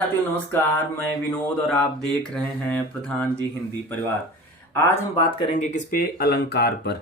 साथियों नमस्कार, मैं विनोद और आप देख रहे हैं प्रधान जी हिंदी परिवार। आज हम बात करेंगे किस पे? अलंकार पर।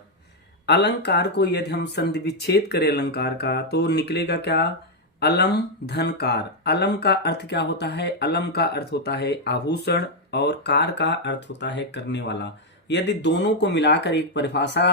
अलंकार को यदि हम संधि विच्छेद करें अलंकार का तो निकलेगा क्या? अलम धनकार। अलम का अर्थ क्या होता है? अलम का अर्थ होता है आभूषण और कार का अर्थ होता है करने वाला। यदि दोनों को मिलाकर एक परिभाषा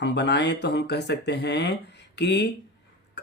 हम बनाएं तो हम कह सकते हैं कि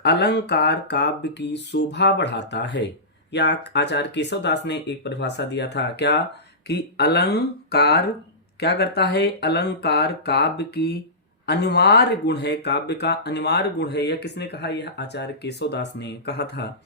अलंकार काव्य की शोभा बढ़ाता है। या आचार्य केशवदास ने एक परिभाषा दिया था क्या? कि अलंकार क्या करता है? अलंकार काव्य की अनिवार्य गुण है, काव्य का अनिवार्य गुण है। यह किसने कहा? यह आचार्य केशवदास ने कहा था।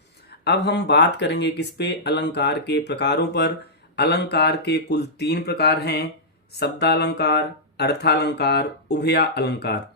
अब हम बात करेंगे किस पे? अलंकार के प्रकारों पर। अलंकार के कुल 3 प्रकार हैं: शब्दालंकार, अर्थालंकार, उभया अलंकार।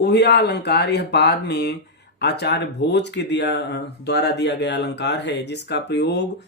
उभया अलंकार यह बाद में आचार्य भोज के द्वारा दिया गया अलंकार है, जिसका प्रयोग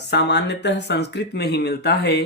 सामान्यतः संस्कृत में ही मिलता है।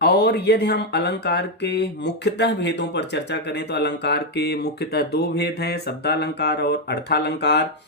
और यदि हम अलंकार के मुख्यतः भेदों पर चर्चा करें तो अलंकार के मुख्यतः 2 भेद हैं, शब्दालंकार और अर्थालंकार।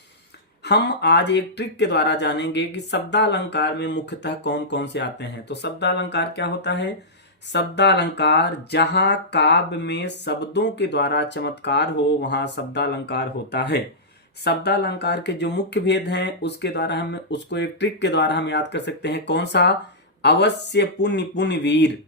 हम आज एक ट्रिक के द्वारा जानेंगे कि शब्दालंकार में मुख्यतः कौन कौन से आते हैं। तो शब्दालंकार क्या होता है? शब्दालंकार जहां काव्य में शब्दों के द्वारा चमत्कार हो वहां शब्दालंकार होता है। शब्दालंकार के जो मुख्य भेद हैं उसके द्वारा हम उसको एक ट्रिक के द्वारा हम याद कर सकते हैं। कौन सा? अवश्य, पुण्य, पुण्य, वीर।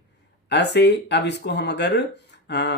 ऐसे अब इसको हम अगर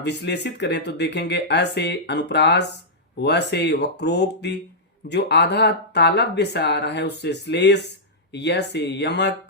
विश्लेषित करें तो देखेंगे ऐसे अनुप्रास, वैसे वक्रोक्ति, जो आधा तालव्य से आ रहा है उससे श्लेष, य से यमक,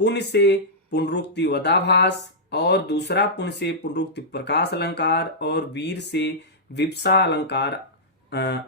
पुण्य से पुनरुक्ति वदाभास, और दूसरा पुण्य से पुनरुक्ति प्रकाश अलंकार, और वीर से विप्सा अलंकार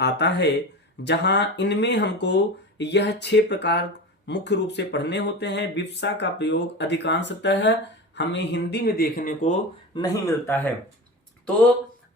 आता है। जहां इनमें हमको यह 6 प्रकार मुख्य रूप से पढ़ने होते हैं। विप्सा का प्रयोग अधिकांशतः हमें हिंदी में देखने को नहीं मिलता है। तो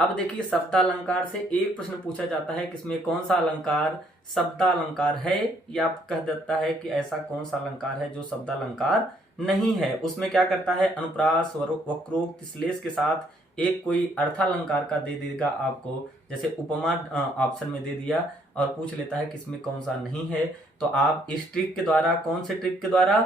अब देखिए, शब्दालंकार से एक प्रश्न पूछा जाता है कि इसमें कौन सा अलंकार शब्दालंकार है, या कह देता है कि ऐसा कौन सा अलंकार है जो शब्दालंकार नहीं है। उसमें क्या करता है? अनुप्रास, वक्रोक्त, श्लेष के साथ एक कोई अर्थालंकार का दे देगा आपको, जैसे उपमा ऑप्शन में दे दिया, और पूछ लेता है कि इसमें कौन सा नहीं है। तो आप इस ट्रिक के द्वारा, कौन से ट्रिक के द्वारा?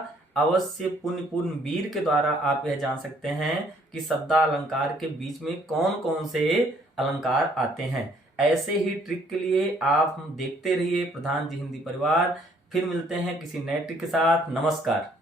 अवश्य, पुण्य, पूर्ण, वीर के द्वारा आप यह जान सकते हैं कि शब्दालंकार के बीच में कौन कौन से अलंकार आते हैं। ऐसे ही ट्रिक के लिए आप हम देखते रहिए प्रधान जी हिंदी परिवार। फिर मिलते हैं किसी नए ट्रिक के साथ। नमस्कार।